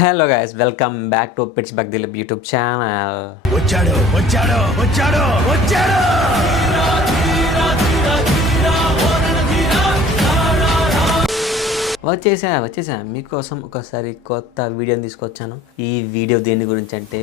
Hello guys, welcome back to Pittsburgh Dilip YouTube channel. వచ్చాడు వచ్చాడు వచ్చాడు వచ్చాడు వచ్చేసా మీకోసం ఒకసారి కొత్త వీడియోని తీసుకొచ్చాను. ఈ వీడియో దేని గురించి అంటే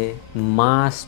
మాస్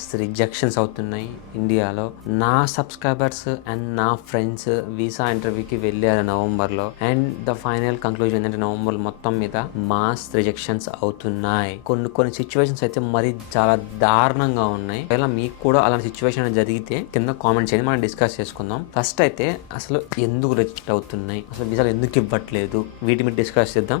రిజెక్షన్స్ అవుతున్నాయి ఇండియాలో. నా సబ్స్క్రైబర్స్ అండ్ నా ఫ్రెండ్స్ వీసా ఇంటర్వ్యూకి వెళ్ళారు నవంబర్లో. అండ్ ద ఫైనల్ కంక్లూజన్ ఏంటంటే నవంబర్ మొత్తం మీద మాస్ రిజెక్షన్స్ అవుతున్నాయి. కొన్ని సిచ్యువేషన్స్ అయితే మరి చాలా దారుణంగా ఉన్నాయి. ఒకవేళ మీకు కూడా అలాంటి సిచ్యువేషన్ జరిగితే కింద కామెంట్ చేయండి, మనం డిస్కస్ చేసుకుందాం. ఫస్ట్ అయితే అసలు ఎందుకు రిజెక్ట్ అవుతున్నాయి, అసలు వీసాలు ఎందుకు ఇవ్వట్లేదు, వీటి మీద డిస్కస్ చేద్దాం.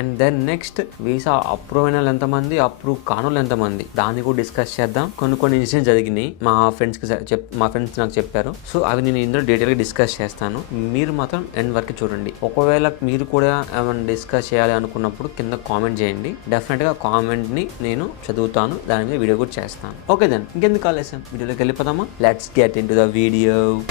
And then next visa approve అయిన వాళ్ళు ఎంతమంది, అప్రూవ్ కానులు ఎంతమంది, దాన్ని కూడా డిస్కస్ చేద్దాం. కొన్ని ఇన్సిడెంట్స్ జరిగినాయి, మా ఫ్రెండ్స్ నాకు చెప్పారు. సో అవి నేను ఇందులో డీటెయిల్గా డిస్కస్ చేస్తాను. మీరు మాత్రం ఎండ్ వరకు చూడండి. ఒకవేళ మీరు కూడా ఏమైనా డిస్కస్ చేయాలి అనుకున్నప్పుడు కింద కామెంట్ చేయండి. డెఫినెట్గా కామెంట్ని నేను చదువుతాను, దాని మీద వీడియో కూడా చేస్తాను. ఓకే దెన్ ఇంకెందుకు ఆలస్యం, వీడియోలోకి వెళ్ళిపోదామా? Let's get into the video.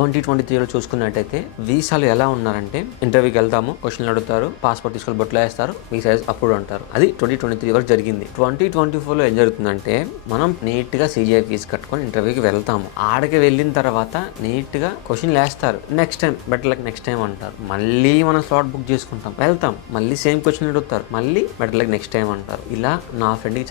2023లో చూసుకున్నట్టయితే వీసాలు ఎలా ఉన్నారంటే, ఇంటర్వ్యూకి వెళ్తాము, క్వశ్చన్లు అడుగుతారు, పాస్పోర్ట్ తీసుకొని బొట్లో వేస్తారు, వీసా అప్పుడు అంటారు. అది 2023 వరకు జరిగింది. 2024లో ఏం జరుగుతుందంటే, మనం నీట్ గా CGI ఫీజు కట్టుకొని ఇంటర్వ్యూకి వెళ్తాము. ఆడకి వెళ్ళిన తర్వాత నీట్ గా క్వశ్చన్లు వేస్తారు, next time better luck next time అంటారు. మళ్ళీ మనం స్లాట్ బుక్ చేసుకుంటాం, వెళ్తాం, మళ్ళీ సేమ్ క్వశ్చన్ అడుగుతారు, మళ్ళీ బెటర్ లక్ నెక్స్ట్ టైం అంటారు. ఇలా నా ఫ్రెండ్కి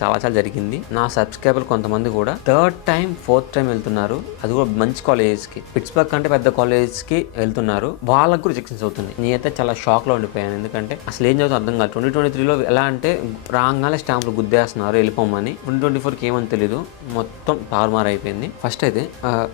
చాలా జరిగింది. నా సబ్స్క్రైబర్ కొంతమంది కూడా థర్డ్ టైం ఫోర్త్ టైం వెళ్తున్నారు. అది కూడా మంచి కాలేజెస్కి, పిట్స్బర్గ్ అంటే పెద్ద కాలేజ్ కి వెళ్తున్నారు. వాళ్ళకు కూడా రిజెక్షన్స్ అవుతుంది. నేనైతే చాలా షాక్ లో ఉండిపోయాను. ఎందుకంటే అసలు ఏం చదువుతుంది అర్థం కాదు. 2023లో ఎలా అంటే రాగానే స్టాంపులు గుద్దేస్తున్నారు వెళ్ళిపోమని. 2024కి ఏమని తెలీదు, మొత్తం తారుమారు అయిపోయింది. ఫస్ట్ అయితే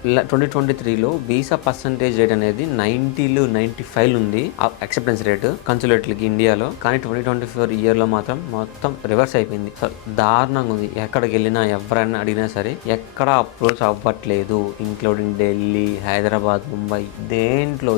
2023లో వీసా పర్సంటేజ్ రేట్ అనేది 95 ఉంది యాక్సెప్టెన్స్ రేట్ కన్సులేట్లకి ఇండియాలో. కానీ 2024 ఇయర్ లో మాత్రం మొత్తం రివర్స్ అయిపోయింది. దారుణంగా ఉంది. ఎక్కడికి వెళ్ళినా ఎవరైనా అడిగినా సరే ఎక్కడ అప్రోచ్ అవ్వట్లేదు, ఇంక్లూడింగ్ ఢిల్లీ, హైదరాబాద్, ముంబై, దేంట్లో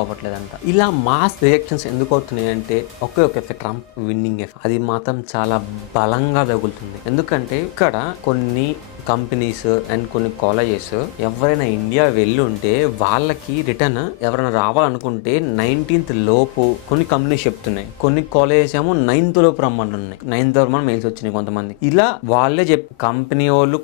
అవ్వట్లేదంట. ఇలా మాస్ రియాక్షన్స్ ఎందుకు అవుతున్నాయి అంటే ఒకే ఒక ఎఫెక్ట్, ట్రంప్ విన్నింగ్ ఎఫెక్ట్. అది మాత్రం చాలా బలంగా తగులుతుంది. ఎందుకంటే ఇక్కడ కొన్ని కంపెనీస్ అండ్ కొన్ని కాలేజెస్ ఎవరైనా ఇండియా వెళ్ళి ఉంటే వాళ్ళకి రిటర్న్ ఎవరైనా రావాలనుకుంటే 19th లోపు కొన్ని కంపెనీస్ చెప్తున్నాయి. కొన్ని కాలేజెస్ ఏమో 9th లోపు రమ్మంటున్నాయి. 9th వరకు మెయిల్స్ వచ్చినాయి కొంతమంది. ఇలా వాళ్ళే కంపెనీ వాళ్ళు,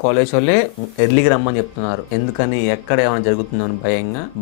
కాలేజ్ వాళ్ళే ఎర్లీగా రమ్మని చెప్తున్నారు. ఎందుకని ఎక్కడ ఏమైనా జరుగుతుందని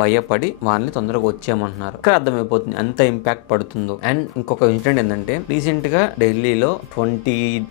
భయపడి వాళ్ళని తొందరగా వచ్చేయమంటున్నారు. ఇక్కడ అర్థమైపోతుంది ఎంత ఇంపాక్ట్ పడుతుందో. అండ్ ఇంకొక ఇన్సిడెంట్ ఏంటంటే, రీసెంట్ గా ఢిల్లీలో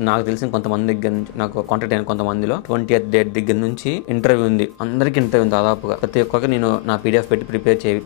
నాకు తెలిసిన కొంతమంది దగ్గర నుంచి, నాకు కాంటాక్ట్ అయిన కొంతమందిలో 20th డేట్ దగ్గర నుంచి ఇంటర్వ్యూ ఉంది. అందరికి ఇంటర్వ్యూ ఉంది దాదాపుగా. ప్రతి ఒక్కరికి నేను నా PDF పెట్టి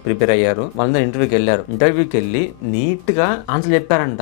ప్రిపేర్ అయ్యారు. వాళ్ళందరూ ఇంటర్వ్యూకి వెళ్ళారు. ఇంటర్వ్యూకి వెళ్ళి నీట్ గా ఆన్సర్ చెప్పారంట.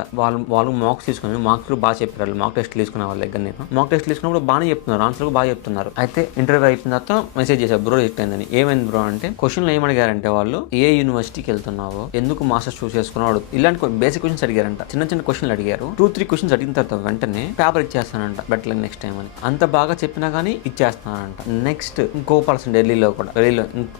వాళ్ళు మార్క్స్ తీసుకుని, మార్క్స్ బాగా చెప్పారు. మార్క్ టెస్ట్ తీసుకున్న వాళ్ళ దగ్గర నేను మార్క్ టెస్ట్ తీసుకున్నప్పుడు బాగానే చెప్తున్నారు, ఆన్సర్ బాగా చెప్తున్నారు. అయితే ఇంటర్వ్యూ అయిపోయిన తర్వాత మెసేజ్ చేశారు, బ్రో రిజెక్ట్ అయిందని. ఏమైంది బ్రో అంటే, క్వశ్చన్లు ఏమడిగారంటే వాళ్ళు, ఏ యూనివర్సిటీకి వెళ్తున్నావు, ఎందుకు మాస్టర్స్ చూస్ చేసుకున్నాడు, ఇలాంటి బేసిక్ క్వశ్చన్స్ అడిగారంట. చిన్న క్వశ్చన్లు అడిగారు. 2-3 క్వశ్చన్స్ అడిగిన తర్వాత వెంటనే పేపర్ ఇచ్చేస్తానంట, బెటర్ నెక్స్ట్ టైం అని. అంత బాగా చెప్పినా కానీ ఇచ్చేస్తున్నారంట. నెక్స్ట్ ఇంకో పర్సన్ ఢిల్లీలో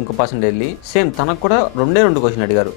ఇంకో పర్సన్ ఢిల్లీ సేమ్, తనకు కూడా 2 క్వశ్చన్లు అడిగారు.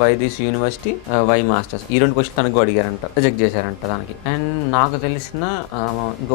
Why this university, why masters, ఈ 2 క్వశ్చన్ తనకు అడిగారంట, రిజెక్ట్ చేశారంట దానికి. అండ్ నాకు తెలిసిన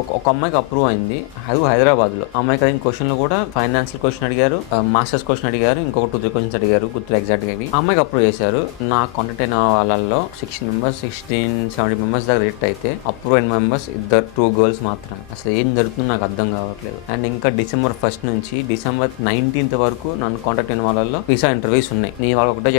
ఒక అమ్మాయికి అప్రూవ్ అయింది, అది హైదరాబాద్ లో. అమ్మాయికి అడిగిన క్వశ్చన్లు కూడా ఫైనాన్షియల్ క్వశ్చన్ అడిగారు, మాస్టర్స్ క్వశ్చన్ అడిగారు, ఇంకొక 2-3 క్వశ్చన్స్ అడిగారు, గుర్తు ఎగ్జాక్ట్ గా. అమ్మాయికి అప్రూవ్ చేశారు. నా కాంటాక్ట్ అయిన వాళ్ళలో 16-17 మెంబర్స్ దాకా రిజెక్ట్ అయితే, అప్రూవ్ అయిన మెంబర్స్ 2 గర్ల్స్ మాత్రం. అసలు ఏం జరుగుతుందో నాకు అర్థం కావట్లేదు. అండ్ ఇంకా December 1st నుంచి December 19th వరకు నన్ను కాంటాక్ట్ అయిన వాళ్ళలో వీసా ఇంటర్వ్యూస్ ఉన్నాయి. నేను వాళ్ళకి ఒకటే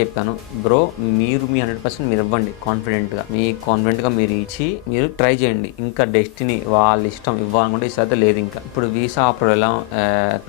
చెప్పాను, బ్రో మీరు మీ 100% మీరు ఇవ్వండి, కాన్ఫిడెంట్ గా మీరు ఇచ్చి మీరు ట్రై చేయండి. ఇంకా డెస్టినీ వాళ్ళ ఇష్టం, ఇవ్వాలనుకుంటే ఇస్తే లేదు. ఇంకా ఇప్పుడు వీసా అప్పుడు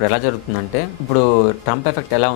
ఎలా జరుగుతుందంటే, ఇప్పుడు ట్రంప్ ఎఫెక్ట్ ఎలా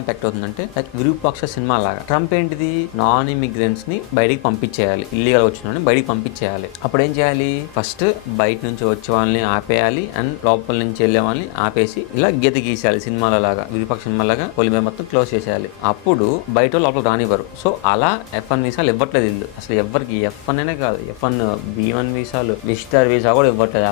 ఇంపాక్ట్ అవుతుందంటే, లైక్ విరూపాక్ష సినిమా లాగా. ట్రంప్ ఏంటిది, నాన్ ఇమిగ్రెంట్స్ ని బయటికి పంపించేయాలి, ఇల్లీగల్ వచ్చిన వాళ్ళని బయటికి పంపించేయాలి. అప్పుడు ఏం చేయాలి, ఫస్ట్ బయట నుంచి వచ్చే వాళ్ళని ఆపేయాలి అండ్ లోపల నుంచి వెళ్ళే వాళ్ళని ఆపేసి ఇలా గీత గీసేయాలి. సినిమాల లాగా, విరూపాక్ష సినిమా లాగా పొలిమే మొత్తం క్లోజ్ చేసేయాలి. అప్పుడు బయట లోపల రానివ్వరు. సో అలా F1 వీసాలు ఇవ్వట్లేదు ఇల్లు. అసలు ఎవరికి F1 అనే కాదు, F1 B1 వీసాలు, విజిటర్ వీసా కూడా ఇవ్వట్లేదు.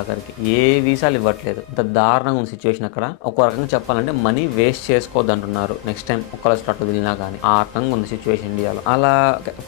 ఆఖరికి ఏ వీసాలు ఇవ్వట్లేదు. ఇంత దారుణంగా ఉంది సిచ్యువేషన్ అక్కడ. ఒక రకంగా చెప్పాలంటే మనీ వేస్ట్ చేసుకోవద్దు అంటున్నారు. నెక్స్ట్ టైం ఒక్కళ్ళ స్టార్ట్ వదిలినా కానీ ఆ రకంగా ఉంది సిచ్యువేషన్ ఇండియాలో. అలా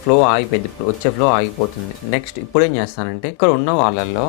ఫ్లో ఆగిపోయింది, వచ్చే ఫ్లో ఆగిపోతుంది. నెక్స్ట్ ఇప్పుడు ఏం చేస్తానంటే, ఇక్కడ ఉన్న వాళ్ళల్లో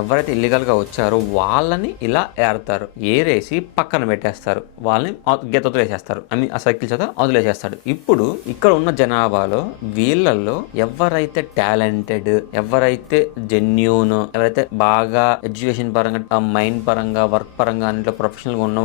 ఎవరైతే ఇల్లీగల్ ఇల్లీగల్గా వచ్చారో వాళ్ళని ఇలా ఏరుతారు, ఏరేసి పక్కన పెట్టేస్తారు, వాళ్ళని గీత వదిలేసేస్తారు, ఆ సైకిల్ చేత వదిలేసేస్తాడు. ఇప్పుడు ఇక్కడ ఉన్న జనాభాలో వీళ్ళల్లో ఎవరైతే టాలెంటెడ్, ఎవరైతే జెన్యూన్, ఎవరైతే బాగా ఎడ్యుకేషన్ పరంగా, మైండ్ పరంగా, వర్క్ పరంగా అన్నిట్లో ప్రొఫెషనల్ గా ఉన్న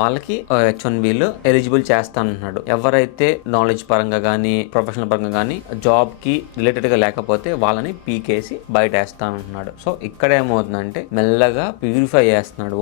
వాళ్ళకి H1Bలో ఎలిజిబుల్ చేస్తానంటున్నాడు. ఎవరైతే నాలెడ్జ్ పరంగా కానీ ప్రొఫెషనల్ పరంగా కానీ జాబ్ కి రిలేటెడ్ గా లేకపోతే వాళ్ళని పీకేసి బయట వేస్తానంటున్నాడు. సో ఇక్కడ ఏమవుతుందంటే మెల్లగా ప్యూరిఫై చేస్తున్నాడు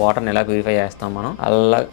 వాటర్ని ఎలా ప్యూరిఫై చేస్తాం మనం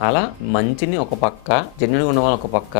అలా మంచిని ఒక పక్క, జెన్యున్ ఉన్న వాళ్ళని ఒక పక్క,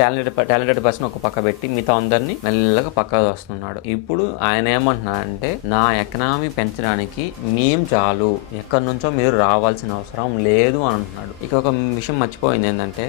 టాలెంటెడ్ పర్సన్ ఒక పక్క పెట్టి మిగతా అందరినీ మెల్లగా పక్కకు వస్తున్నాడు. ఇప్పుడు ఆయన ఏమంటున్నాడంటే నా ఎకనామీ పెంచడానికి మేము చాలు, ఎక్కడి నుంచో మీరు రావాల్సిన అవసరం లేదు అని అంటున్నాడు. ఇక ఒక విషయం మర్చిపోయింది ఏంటంటే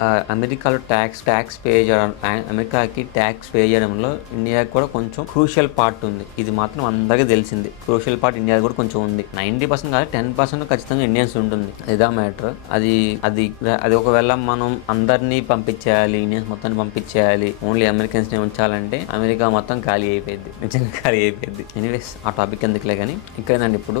అమెరికాలో ట్యాక్స్ పే చేయడం, అమెరికాకి ట్యాక్స్ పే చేయడంలో ఇండియాకి కూడా కొంచెం క్రూషియల్ పార్ట్ ఉంది. ఇది మాత్రం అందరికీ తెలిసింది. క్రూషియల్ పార్ట్ ఇండియా కూడా కొంచెం ఉంది. 90% కాదు 10% ఖచ్చితంగా ఇండియన్స్ ఉంటుంది. ఇదా మ్యాటర్. అది ఒకవేళ మనం అందరినీ పంపించేయాలి, ఇండియన్స్ మొత్తాన్ని పంపించేయాలి, ఓన్లీ అమెరికన్స్ ని ఉంచాలంటే అమెరికా మొత్తం ఖాళీ అయిపోయింది, నిజంగా ఖాళీ అయిపోయింది. ఎనీవేస్ ఆ టాపిక్ ఎందుకులే కానీ ఇక్కడేనండి. ఇప్పుడు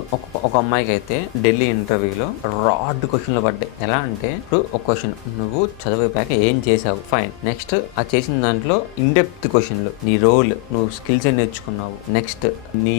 ఒక అమ్మాయికి అయితే ఢిల్లీ ఇంటర్వ్యూలో రాడ్ క్వశ్చన్లు పడ్డాయి. ఎలా అంటే ఇప్పుడు ఒక క్వశ్చన్, నువ్వు చదివైపోయాక ఏం చేసావు, ఫైన్. నెక్స్ట్ ఆ చేసిన దాంట్లో ఇన్డెప్త్ క్వశ్చన్లు, నీ రోల్, నువ్వు స్కిల్స్ ఏం నేర్చుకున్నావు, నెక్స్ట్ నీ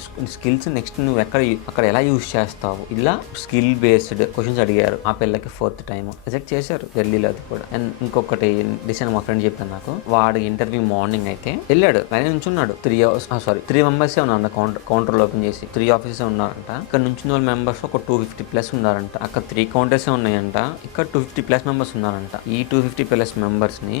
స్కిల్స్, నెక్స్ట్ నువ్వు అక్కడ ఎలా యూజ్ చేస్తావు, ఇలా స్కిల్ బేస్డ్ క్వశ్చన్స్ అడిగారు. ఆ పిల్లకి 4th టైం రిజెక్ట్ చేశారు ఢిల్లీలో. అది కూడా. అండ్ ఇంకొకటి డిసైన్ మా ఫ్రెండ్ చెప్పాను నాకు, వాడి ఇంటర్వ్యూ మార్నింగ్ అయితే వెళ్ళాడు, లైన్ నుంచున్నాడు. 3 మెంబర్సే ఉన్నారంట. కౌంటర్లు ఓపెన్ చేసి 3 ఆఫీసెస్ ఉన్నారంట. ఇక్కడ నుంచి వాళ్ళ మెంబర్స్ ఒక 250+ ఉన్నారంట. అక్కడ 3 కౌంటర్సే ఉన్నాయంట. ఇక్కడ 250+ మెంబర్స్ ఉన్నారంట. ఈ 250+ మెంబర్స్ ని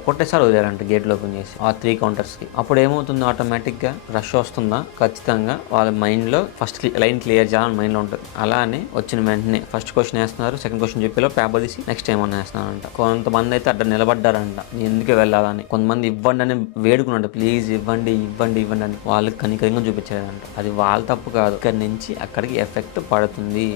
ఒకటేసారి వదిలేరంట గేట్లు ఓపెన్ చేసి ఆ 3 కౌంటర్స్ కి. అప్పుడు ఏమవుతుంది, ఆటోమేటిక్ గా రష్ వస్తుందా? ఖచ్చితంగా వాళ్ళ మైండ్ లో ఫస్ట్ లైన్ క్లియర్ చేయాలని మైండ్ లో ఉంటుంది. అలానే వచ్చిన వెంటనే ఫస్ట్ క్వశ్చన్ వేస్తున్నారు, సెకండ్ క్వశ్చన్ చెప్పేలో పేపర్ తీసి నెక్స్ట్ ఏమన్నా వేస్తున్నారంట. కొంతమంది అయితే అడ్డ నిలబడ్డారంట, నేను ఎందుకే వెళ్ళాలని. కొంతమంది ఇవ్వండి అని వేడుకున్నాడు, ప్లీజ్ ఇవ్వండి ఇవ్వండి ఇవ్వండి అని. వాళ్ళకి కనికరంగా చూపించారంట. అది వాళ్ళ తప్పు కాదు, ఇక్కడ నుంచి అక్కడికి ఎఫెక్ట్ పడుతుంది,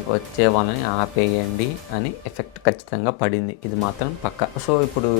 వచ్చే వాళ్ళని ఆపేయండి అని ఎఫెక్ట్ ఖచ్చితంగా పడింది. ఇది మాత్రం పక్క. సో ఇప్పుడు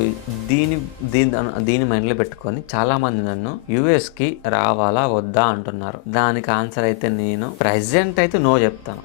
దీని మైండ్ లో పెట్టుకొని చాలా మంది నన్ను యుఎస్ కి రావాలా వద్దా అంటున్నారు. దానికి ఆన్సర్ అయితే నేను ప్రెసెంట్ అయితే నో చెప్తాను.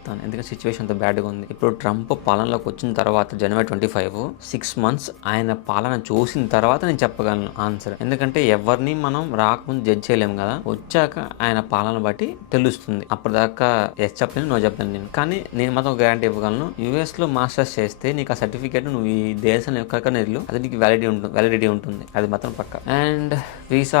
ఎందుకంటే సిచ్యువేషన్ అంత బ్యాడ్గా ఉంది. ఇప్పుడు ట్రంప్ పాలనలోకి వచ్చిన తర్వాత January 25 6 months ఆయన పాలన చూసిన తర్వాత నేను చెప్పగలను ఆన్సర్. ఎందుకంటే ఎవరిని మనం రాకముందు జడ్జ్ చేయలేము కదా, వచ్చాక ఆయన పాలన బట్టి తెలుస్తుంది. అప్పటిదాకా ఎస్ చెప్పలేను, నో చెప్పలేను నేను. కానీ నేను మాత్రం గ్యారంటీ ఇవ్వగలను, యుఎస్ లో మాస్టర్స్ చేస్తే నీకు ఆ సర్టిఫికేట్ నువ్వు ఈ దేశంలో ఎక్కడికైనా వెళ్ళు, అది నీకు వ్యాలిడిటీ ఉంటుంది, అది మాత్రం పక్క. అండ్ వీసా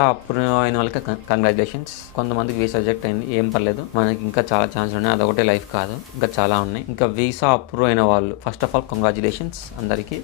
అప్రూవ్ అయిన వాళ్ళకి కంగ్రాచులేషన్స్. కొంతమందికి వీసా రిజెక్ట్ అయింది, ఏం పర్లేదు, మనకి ఇంకా చాలా ఛాన్స్ ఉన్నాయి. అదొకటే లైఫ్ కాదు, ఇంకా చాలా ఉన్నాయి. ఇంకా వీసా అప్రూవ్ అయిన వాళ్ళు ఫస్ట్ ఆఫ్ ఆల్ కంగ్రాచులేషన్స్ అందరికి,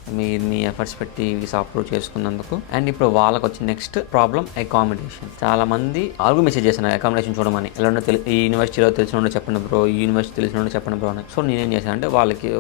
మీ ఎఫర్ట్స్ పెట్టి వీసా అప్రూవ్ చేసుకున్నందుకు. అండ్ ఇప్పుడు వాళ్ళకి వచ్చిన నెక్స్ట్ ప్రాబ్లం అకామిడేషన్. చాలా మంది ఆల్గో మెసేజ్ చేశాను అకామిడేషన్ చూడమని. ఎలా ఈ యూనివర్సిటీలో తెలిసిన చెప్పండి బ్రో, ఈ యూనివర్సిటీ తెలిసిన చెప్పండి బ్రో అని. సో నేనేం చేశానంటే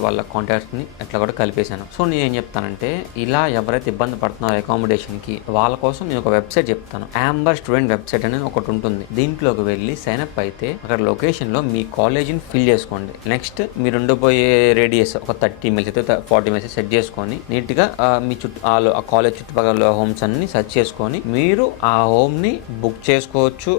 వాళ్ళ కాంటాక్ట్స్ ని ఎట్లా కూడా కలిపేశాను. సో నేనేం చెప్తానంటే, ఇలా ఎవరైతే ఇబ్బంది పడుతున్నారో అకామిడేషన్ కి, వాళ్ళ కోసం నేను ఒక వెబ్సైట్ చెప్తాను. అంబర్ స్టూడెంట్ వెబ్సైట్ అనేది ఒకటి ఉంటుంది. దీంట్లోకి వెళ్ళి సైన్ అప్ అయితే అక్కడ లొకేషన్ లో మీ కాలేజీని ఫిల్ చేసుకోండి. నెక్స్ట్ మీరు ఉండిపోయే రేడియస్ ఒక 30 miles అయితే 40 miles సెట్ చేసుకొని నీట్ గా మీ ఆ కాలేజ్ చుట్టుపక్కల హోమ్స్ అన్ని సెర్చ్ చేసుకొని మీరు ఆ హోమ్ ని బుక్ చేసుకోవచ్చు,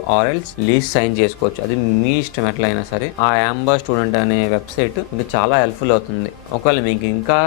ఆర్ ఎల్స్ లీజ్ సైన్ చేసుకోవచ్చు. అది మీ ఇష్టం ఎట్లయినా సరే. ఆ అంబర్ స్టూడెంట్ అనే వెబ్సైట్ మీకు చాలా హెల్ప్ఫుల్ అవుతుంది. ఒకవేళ మీకు ఇంకా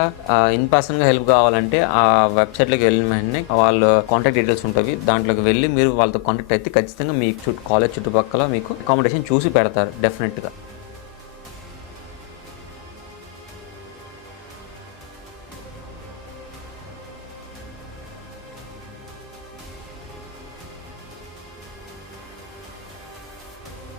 ఇన్ పర్సన్ గా హెల్ప్ కావాలంటే ఆ వెబ్సైట్ లోకి వెళ్ళిన వెంటనే వాళ్ళ కాంటాక్ట్ డీటెయిల్స్ ఉంటాయి. దాంట్లోకి వెళ్ళి మీరు వాళ్ళతో కాంటాక్ట్ అయితే ఖచ్చితంగా మీ కాలేజ్ చుట్టుపక్కల మీకు అకామిడేషన్ చూసి పెడతారు డెఫినెట్ గా.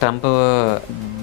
ట్రంప్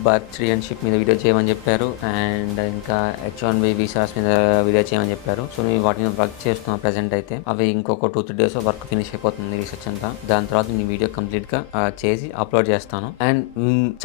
బర్త్ సిటిజన్షిప్ మీద వీడియో చేయమని చెప్పారు అండ్ ఇంకా H1B వీసాస్ మీద వీడియో చేయమని చెప్పారు. సో నేను వాటి మీద వర్క్ చేస్తున్నాను ప్రెసెంట్ అయితే. అవి ఇంకొక 2-3 డేస్ వర్క్ ఫినిష్ అయిపోతుంది రీసెర్చ్ అంతా. దాని తర్వాత నేను వీడియో కంప్లీట్ గా చేసి అప్లోడ్ చేస్తాను. అండ్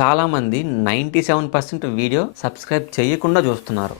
చాలా మంది 97% వీడియో సబ్స్క్రైబ్ చేయకుండా చూస్తున్నారు.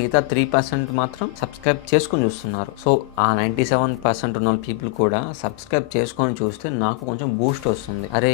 మిగతా 3% మాత్రం సబ్స్క్రైబ్ చేసుకుని చూస్తున్నారు. సో ఆ 97% ఉన్న పీపుల్ కూడా సబ్స్క్రైబ్ చేసుకొని చూస్తే నాకు కొంచెం బూస్ట్ వస్తుంది. అరే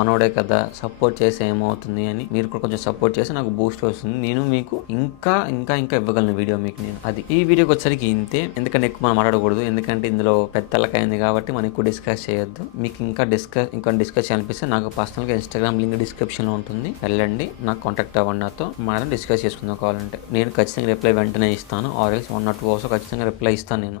మనోడే కదా సపోర్ట్ చేస్తే ఏమవుతుంది అని మీరు కూడా కొంచెం సపోర్ట్ చేస్తే నాకు బూస్ట్ వస్తుంది. నేను మీకు ఇంకా ఇంకా ఇంకా ఇవ్వగలను వీడియో మీకు. నేను అది ఈ వీడియోకి వచ్చరికి ఇంతే. ఎందుకంటే ఎక్కువ మనం మాట్లాడకూడదు. ఎందుకంటే ఇందులో పెద్దలకైంది కాబట్టి మనం ఎక్కువ డిస్కస్ చేయొద్దు. మీకు ఇంకా డిస్కస్ చేయాలనిపిస్తే నాకు పర్సనల్గా ఇన్స్టాగ్రామ్ లింక్ డిస్క్రిప్షన్లో ఉంటుంది, వెళ్ళండి, నాకు కాంటాక్ట్ అవ్వండి. నాతో మనం డిస్కస్ చేసుకుందాం కావాలంటే. నేను ఖచ్చితంగా రిప్లై వెంటనే ఇస్తాను. ఆర్ఎల్స్ 1 or 2 hours ఖచ్చితంగా రిప్లై ఇస్తాను. నేను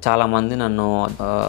చాలా మంది నన్ను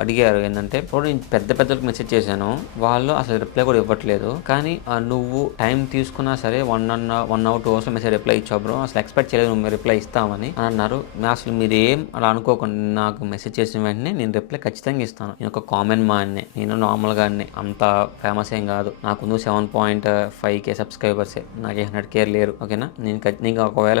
అడిగారు ఏంటంటే ఇప్పుడు నేను పెద్దలకు మెసేజ్ చేశాను, వాళ్ళు అసలు రిప్లై కూడా ఇవ్వట్లేదు. కానీ నువ్వు టైం తీసుకున్నా సరే 1 hour 2 hours మెసేజ్ రిప్లై ఇచ్చావు బ్రో, అసలు ఎక్స్పెక్ట్ చేయలేదు నువ్వు రిప్లై ఇస్తామని అని అన్నారు. అసలు మీరు ఏం అలా అనుకోకుండా నాకు మెసేజ్ చేసిన వెంటనే నేను రిప్లై ఖచ్చితంగా ఇస్తాను. నేను ఒక కామన్ మ్యాన్నే, నేను నార్మల్గా అంత ఫేమస్ ఏం కాదు. నాకు 7.5k సబ్స్క్రైబర్సే, నాకు 100k లేరు. ఓకేనా, నేను ఒకవేళ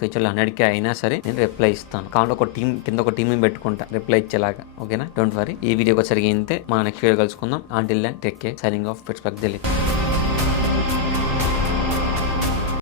ఫ్యూచర్లో 100k అయినా సరే నేను రిప్లై ఇస్తాను. కాబట్టి ఒక టీం పెట్టుకుంటా రిప్లై ఇచ్చేలాగా. ఓకేనా, డోంట్ వరీ. ఈ వీడియోకి వచ్చరికి ఇంతే. మన నెక్స్ట్ వీడియో కలుసుకుందాం. Until then take care, signing off. Pittsburgh Delhi.